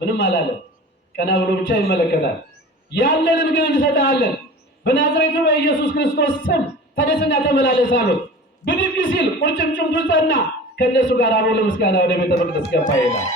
ምንም አላለም። ቀና ብሎ ብቻ ይመለከታል። ያለንን ግን እንሰጣለን፣ በናዝሬቱ በኢየሱስ ክርስቶስ ስም ተነስና ተመላለስ አሉት። ብድግ ሲል ቁርጭምጭምቱ ጸና፣ ከነሱ ጋር አብሮ ለምስጋና ወደ ቤተ መቅደስ ገባ ይላል።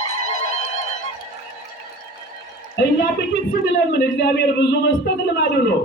እኛ ጥቂት ስንለምን እግዚአብሔር ብዙ መስጠት ልማዱ ነው።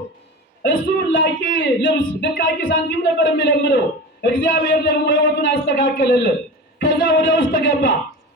እሱ ላቂ ልብስ ደቃቂ ሳንቲም ነበር የሚለምነው። እግዚአብሔር ደግሞ ሕይወቱን አስተካከለለት። ከዛ ወደ ውስጥ ገባ።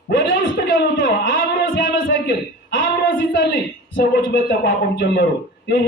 ወደ ውስጥ ገብቶ አብሮ ሲያመሰግን አብሮ ሲጸልይ ሰዎች መጠቋቆም ጀመሩ። ይሄ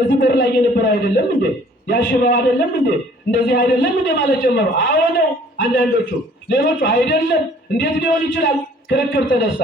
እዚህ በር ላይ የነበረ አይደለም እንዴ? ያሽባው አይደለም እንዴ? እንደዚህ አይደለም እንዴ ማለት ጀመሩ። አዎ ነው አንዳንዶቹ፣ ሌሎቹ አይደለም። እንዴት ሊሆን ይችላል? ክርክር ተነሳ፣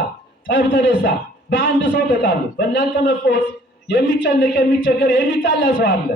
ጠብ ተነሳ። በአንድ ሰው ተጣሉ። በእናንተ መፈወስ የሚጨነቅ የሚቸገር የሚጣላ ሰው አለ።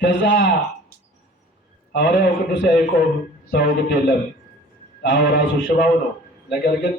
ከዛ ሐዋርያው ቅዱስ ያዕቆብ ሰው ግድ የለም አሁን ራሱ ሽባው ነው፣ ነገር ግን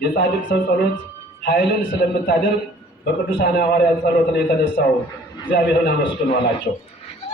የጻድቅ ሰው ጸሎት ኃይልን ስለምታደርግ በቅዱሳን ሐዋርያት ጸሎት ነው የተነሳው፣ እግዚአብሔርን አመስግኑ አላቸው።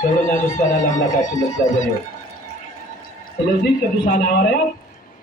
ክብርና ምስጋና ለአምላካችን ለእግዚአብሔር ይሁን። ስለዚህ ቅዱሳን ሐዋርያት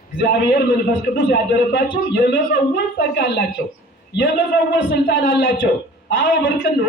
እግዚአብሔር መንፈስ ቅዱስ ያደረባቸው የመፈወስ ጸጋ አላቸው፣ የመፈወስ ስልጣን አላቸው። አዎ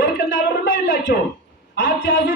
ወርቅና ብርማ የላቸውም፣ አትያዙ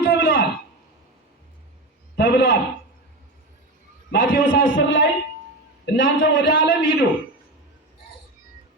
ተብለዋል። ማቴዎስ 10 ላይ እናንተ ወደ ዓለም ሂዱ፣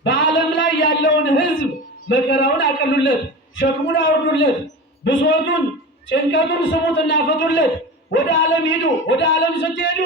በዓለም ላይ ያለውን ሕዝብ መከራውን አቀሉለት፣ ሸክሙን አውርዱለት፣ ብሶቱን ጭንቀቱን ስሙትና ፍቱለት። ወደ ዓለም ሂዱ። ወደ ዓለም ስትሄዱ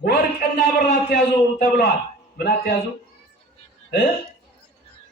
ወርቅና ብር አትያዙ ተብለዋል። ምን አትያዙ?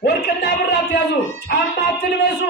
ወርቅና ብር አትያዙ፣ ጫማ አትልበሱ፣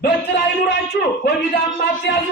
በትር አይኑራችሁ፣ ኮሚዳም አትያዙ፣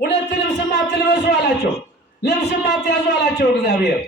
ሁለት ልብስም አትልበሱ አላቸው። ልብስም አትያዙ አላቸው እግዚአብሔር።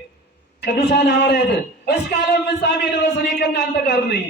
ቅዱሳን ሐዋርያትን እስከ ዓለም ፍጻሜ ድረስ እኔ ከእናንተ ጋር ነኝ።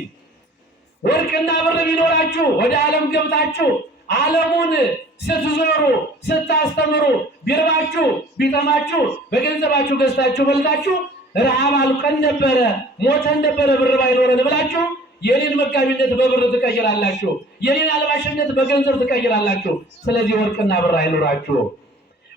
ወርቅና ብር ቢኖራችሁ ወደ ዓለም ገብታችሁ ዓለሙን ስትዞሩ ስታስተምሩ፣ ቢርባችሁ ቢጠማችሁ በገንዘባችሁ ገዝታችሁ በልታችሁ ረሃብ አልቀን ነበረ ሞተን ነበረ ብር ባይኖረን ብላችሁ የኔን መጋቢነት በብር ትቀይራላችሁ፣ የኔን አልባሽነት በገንዘብ ትቀይራላችሁ። ስለዚህ ወርቅና ብር አይኖራችሁ።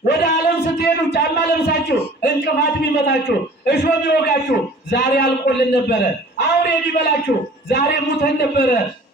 ወደ ዓለም ስትሄዱ ጫማ ለብሳችሁ እንቅፋት ቢመታችሁ እሾህ ቢወጋችሁ ዛሬ አልቆልን ነበረ፣ አውሬ ቢበላችሁ ዛሬ ሙተን ነበረ፣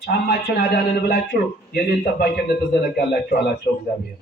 ጫማችን አዳነን ብላችሁ የኔን ጠባቂነት ትዘነጋላችሁ አላቸው እግዚአብሔር።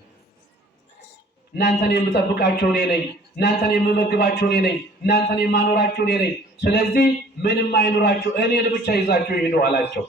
እናንተን የምጠብቃችሁ እኔ ነኝ፣ እናንተን የምመግባችሁ እኔ ነኝ፣ እናንተን የማኖራችሁ እኔ ነኝ። ስለዚህ ምንም አይኖራችሁ፣ እኔን ብቻ ይዛችሁ ሂዱ አላቸው።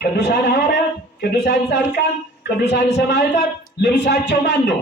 ቅዱሳን ሐዋርያት፣ ቅዱሳን ጻድቃን፣ ቅዱሳን ሰማዕታት ልብሳቸው ማን ነው?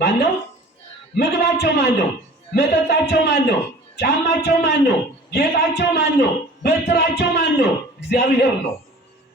ማን ነው? ምግባቸው ማን ነው? መጠጣቸው ማን ነው? ጫማቸው ማን ነው? ጌጣቸው ማን ነው? በትራቸው ማን ነው? እግዚአብሔር ነው።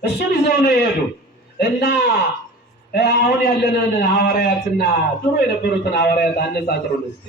እሱን ይዘው ነው የሄዱ እና አሁን ያለንን ሐዋርያትና ድሮ የነበሩትን ሐዋርያት አነጻጽሩን እስቲ።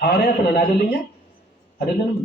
ሐዋርያት ነን አይደልኛ? አይደለንም?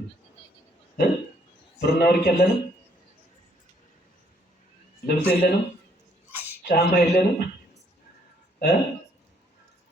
ብርና ወርቅ የለንም፣ ልብስ የለንም፣ ጫማ የለንም።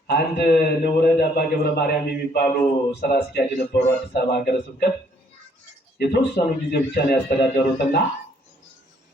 አንድ ንውረድ አባ ገብረ ማርያም የሚባሉ ስራ አስኪያጅ ነበሩ አዲስ አበባ ሀገረ ስብከት። የተወሰኑ ጊዜ ብቻ ነው ያስተዳደሩትና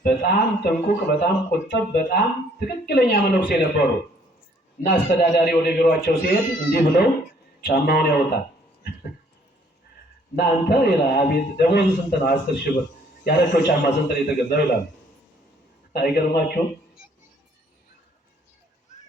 በጣም ጥንቁቅ፣ በጣም ቁጥብ፣ በጣም ትክክለኛ መነኩሴ ነበሩ እና አስተዳዳሪ ወደ ቢሮአቸው ሲሄድ እንዲህ ብለው ጫማውን ያወጣል እና አንተ ይላል፣ አቤት ደሞዝ ስንት ነው? 10,000 ብር። ያረከው ጫማ ስንት ነው የተገዛው ይላሉ። አይገርማችሁም?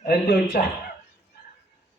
እንደው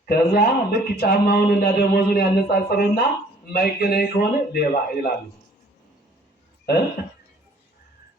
ከዛ ልክ ጫማውንና ደሞዙን ያነጻጽሩና የማይገናኝ ከሆነ ሌባ ይላሉ።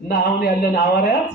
እና አሁን ያለን ሐዋርያት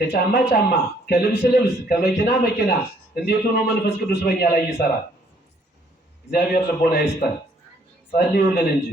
ከጫማ ጫማ፣ ከልብስ ልብስ፣ ከመኪና መኪና እንዴት ሆኖ መንፈስ ቅዱስ በእኛ ላይ ይሰራል? እግዚአብሔር ልቦና ይስጠን። ጸልዩልን እንጂ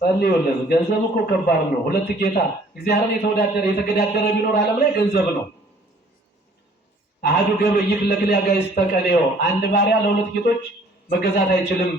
ጸልዩልን። ገንዘብ እኮ ከባድ ነው። ሁለት ጌታ እግዚአብሔርን የተገዳደረ ቢኖር ዓለም ላይ ገንዘብ ነው። አሐዱ ገብር ይክለክል ያጋይስ ተቀኔዮ፣ አንድ ባሪያ ለሁለት ጌቶች መገዛት አይችልም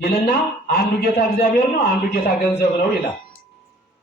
ይልና አንዱ ጌታ እግዚአብሔር ነው፣ አንዱ ጌታ ገንዘብ ነው ይላል።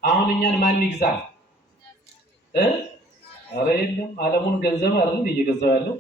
አሁን እኛን ማን ይግዛል? ኧረ የለም። ዓለሙን ገንዘብ አይደል እየገዛው ያለው?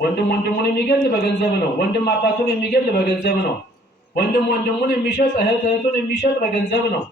ወንድም ወንድሙን የሚገል በገንዘብ ነው። ወንድም አባቱን የሚገል በገንዘብ ነው። ወንድም ወንድሙን የሚሸጥ እህት እህቱን የሚሸጥ በገንዘብ ነው።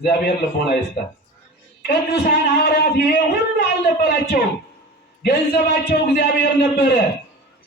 እግዚአብሔር ልቦና ይስጣል። ቅዱሳን ሐዋርያት ይሄ ሁሉ አልነበራቸውም። ገንዘባቸው እግዚአብሔር ነበረ።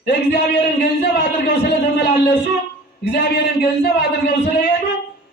እግዚአብሔርን ገንዘብ አድርገው ስለተመላለሱ፣ እግዚአብሔርን ገንዘብ አድርገው ስለሄዱ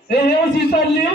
ይሄው ሲጸልዩ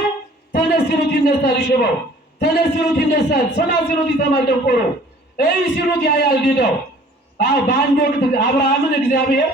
ተነስ ሲሉት ይነሳል ሽባው፣ ተነስ ሲሉት ይነሳል፣ ስማ ሲሉት ይሰማል ደንቆሮ፣ እይ ሲሉት ያያል ዲዳው። በአንድ ወቅት አብርሃምን እግዚአብሔር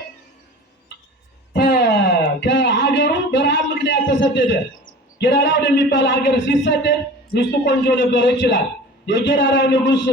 ከሀገሩ በረሃብ ምክንያት ተሰደደ። ጌራራ ወደሚባል ሀገር ሲሰደድ ሚስቱ ቆንጆ ነበረ ይችላል። የጌራራው ንጉሥ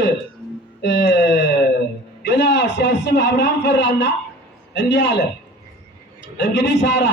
ገና ሲያስብ አብርሃም ፈራና እንዲህ አለ፣ እንግዲህ ሳራ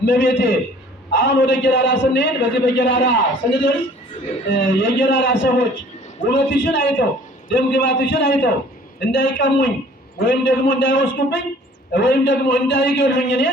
እመቤቴ አሁን ወደ ጌራራ ስንሄድ በዚህ በጌራራ ስንደርስ የጌራራ ሰዎች ውበትሽን አይተው ደም ግባትሽን አይተው እንዳይቀሙኝ ወይም ደግሞ እንዳይወስዱብኝ ወይም ደግሞ እንዳይገሉኝ እኔ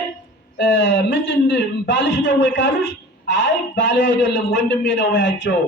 ምንድን ባልሽ ነው ወይ ካሉሽ፣ አይ ባሌ አይደለም ወንድሜ ነው ያቸው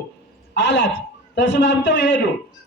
አላት። ተስማምተው ሄዱ።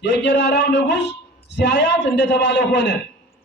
የጌራራው ንጉሥ ሲያያት እንደተባለ ሆነ።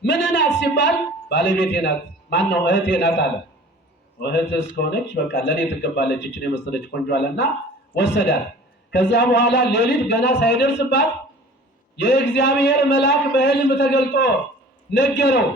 ምን ናት ሲባል ባለቤቴ ናት፣ ማን ነው እህቴ ናት አለ። እህትስ ከሆነች በቃ ለኔ ትገባለች እችን የመሰለች ቆንጆ አለና ወሰዳት። ከዛ በኋላ ሌሊት ገና ሳይደርስባት የእግዚአብሔር መልአክ በሕልም ተገልጦ ነገረው፣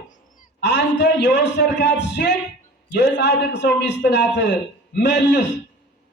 አንተ የወሰድካት ሴት የጻድቅ ሰው ሚስት ናት፣ መልስ።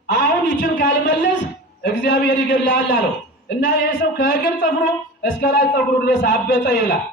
አሁን ይችን ካልመለስ እግዚአብሔር ይገድልሃል አለው። እና ይሄ ሰው ከእግር ጥፍሩ እስከ ራስ ጥፍሩ ድረስ አበጠ ይላል።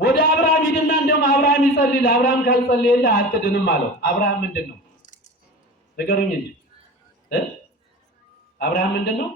ወደ አብርሃም ሂድና እንደውም አብርሃም ይጸልይልህ፣ አብርሃም ካልጸለየልህ አትድንም አለው። አብርሃም ምንድን ነው ንገሩኝ እንጂ አብርሃም ምንድን ነው?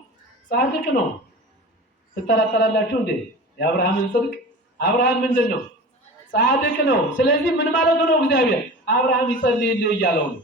ጻድቅ ነው። ትጠራጠራላችሁ እንዴ የአብርሃምን ጽድቅ? አብርሃም ምንድን ነው? ጻድቅ ነው። ስለዚህ ምን ማለት ነው? እግዚአብሔር አብርሃም ይጸልይልህ እያለው ነው።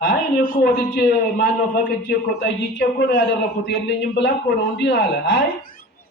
አይ እኔ እኮ ወድጄ ማነው ፈቅጄ እኮ ጠይቄ እኮ ነው ያደረኩት የለኝም ብላ እኮ ነው እንዲህ አለ። አይ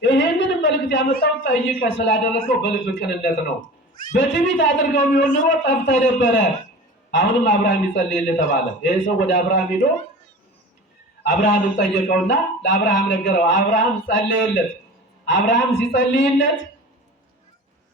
ይሄንን መልእክት ያመጣው ጠይቀ ስላደረገው በልብ ቅንነት ነው። በትዕቢት አድርገው ቢሆን ኖሮ ጠፍተህ ነበረ። አሁንም አብርሃም ይጸልይልህ ተባለ። ይሄ ሰው ወደ አብርሃም ሄዶ አብርሃምን ጠየቀውና ለአብርሃም ነገረው። አብርሃም ጸለየለት። አብርሃም ሲጸልይለት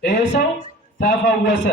ይሄ ሰው ተፈወሰ።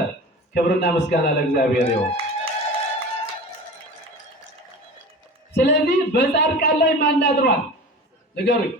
ክብርና ምስጋና ለእግዚአብሔር ይሁን። ስለዚህ በጻድቃን ላይ ማን አድሯል? ንገሩኝ።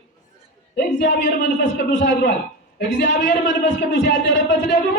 እግዚአብሔር መንፈስ ቅዱስ አድሯል። እግዚአብሔር መንፈስ ቅዱስ ያደረበት ደግሞ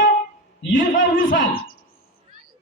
ይፈውሳል።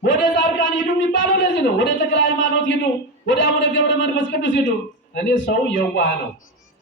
ወደ ጻድቃን ሂዱ የሚባለው ለዚህ ነው። ወደ ተክለ ሃይማኖት ሂዱ፣ ወደ አቡነ ገብረ መንፈስ ቅዱስ ሂዱ። እኔ ሰው የዋህ ነው።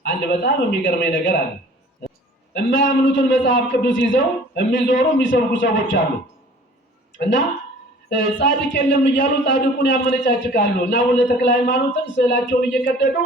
አንድ በጣም የሚገርመኝ ነገር አለ። የማያምኑትን መጽሐፍ ቅዱስ ይዘው የሚዞሩ የሚሰብኩ ሰዎች አሉ እና ጻድቅ የለም እያሉ ጻድቁን ያመነጫጭቃሉ እና አቡነ ተክለ ሃይማኖትን ስዕላቸውን እየቀደዱ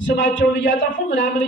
ስማቸውን እያጠፉ ምናምን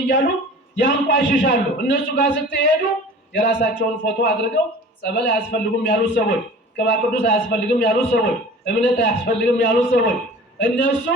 እያሉ ያንቋሽሻሉ። እነሱ ጋር ስትሄዱ የራሳቸውን ፎቶ አድርገው ጸበል አያስፈልጉም ያሉት ሰዎች፣ ቅባ ቅዱስ አያስፈልግም ያሉት ሰዎች፣ እምነት አያስፈልግም ያሉት ሰዎች እነሱ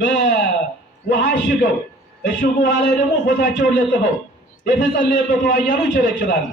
በውሃ ሽገው እሽጉ ውሃ ላይ ደግሞ ፎታቸውን ለጥፈው የተጸለየበት ውሃ እያሉ ይቸረችራሉ።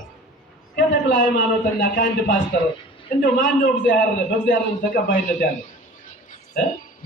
ከተክለ ሃይማኖትና ከአንድ ፓስተር እንደው ማን ነው በእግዚአብሔር ተቀባይነት ያለው?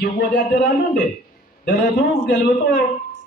ይወዳደራሉ እንዴ? ደረቱ ገልብጦ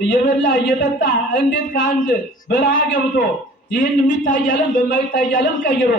እየበላ እየጠጣ እንዴት ከአንድ በረሃ ገብቶ ይህን የሚታይ ዓለም በማይታይ ዓለም ቀይሮ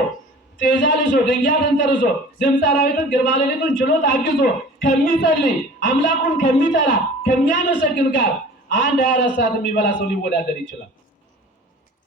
ጤዛ ልሶ ድንጋይ ተንተርሶ ድምፀ አራዊትን ግርማ ሌሊቱን ችሎት አግዞ ከሚጸልይ አምላኩን ከሚጠራ ከሚያመሰግን ጋር አንድ 24 ሰዓት የሚበላ ሰው ሊወዳደር ይችላል?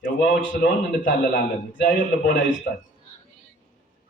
የዋዎች ስለሆን እንታለላለን። እግዚአብሔር ልቦና ይስጣል።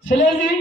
ስለዚህ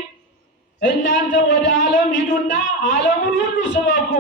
እናንተ ወደ ዓለም ሂዱና ዓለሙን ሁሉ ስበኩ።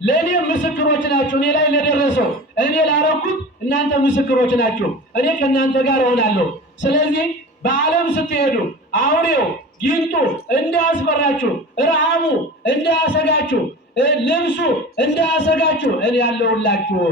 ለእኔ ምስክሮች ናችሁ። እኔ ላይ ለደረሰው እኔ ላረኩት እናንተ ምስክሮች ናችሁ። እኔ ከእናንተ ጋር እሆናለሁ። ስለዚህ በዓለም ስትሄዱ አውሬው ጊንጡ እንዳያስፈራችሁ፣ ረሃቡ እንዳያሰጋችሁ፣ ልብሱ እንዳያሰጋችሁ እኔ ያለሁላችሁ።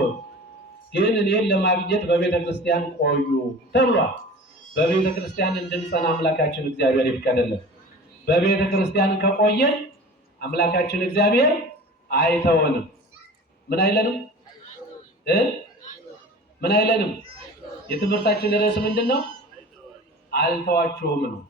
ግን እኔን ለማግኘት በቤተ ክርስቲያን ቆዩ ተብሏል። በቤተ ክርስቲያን እንድንጸና አምላካችን እግዚአብሔር ይፍቀድልን። በቤተ ክርስቲያን ከቆየን አምላካችን እግዚአብሔር አይተወንም። ምን አይለንም? ምን አይለንም? የትምህርታችን ርዕስ ምንድነው? አልተዋችሁም ነው።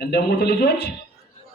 እንደ ሙት ልጆች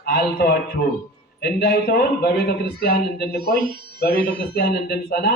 አልተዋችሁም። እንዳይተውን በቤተ ክርስቲያን እንድንቆይ፣ በቤተ ክርስቲያን እንድንጸና፣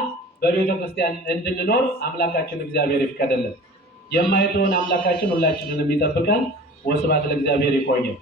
በቤተ ክርስቲያን እንድንኖር አምላካችን እግዚአብሔር ይፍቀድልን። የማይተውን አምላካችን ሁላችንን የሚጠብቀን። ወስብሐት ለእግዚአብሔር። ይቆየን።